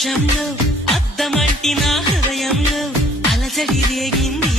ఆకాశంలో అద్దమంటి నా హృదయంలో అలజడి రేగింది,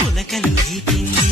పులకలు రేపింది.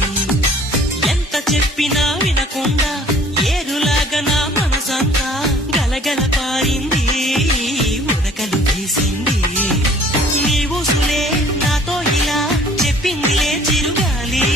ఎంత చెప్పినా వినకుండా ఏరులాగా నా మనసంతా గలగల పారింది, ఉరకలు వేసింది. నీ ఊసులే నాతో ఇలా చెప్పిందిలే చిరుగాలి,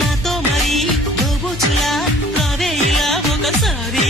నాతో మరి దోబుచులా రావే ఇలా ఒకసారి.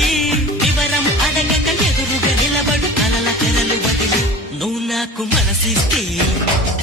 వివరం అడగక ఎదురుగా నిలబడు కలల తెరలు వదిలి, నువ్వు నాకు మనసిస్తే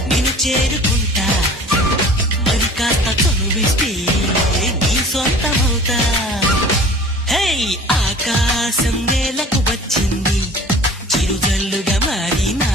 నేను చేరుకుంటా, మరి కాస్త చనువిస్తే నీ సొంతమవుతా. హే ఆకాశం నేలకు వచ్చింది, చిరుజల్లుగా మారినా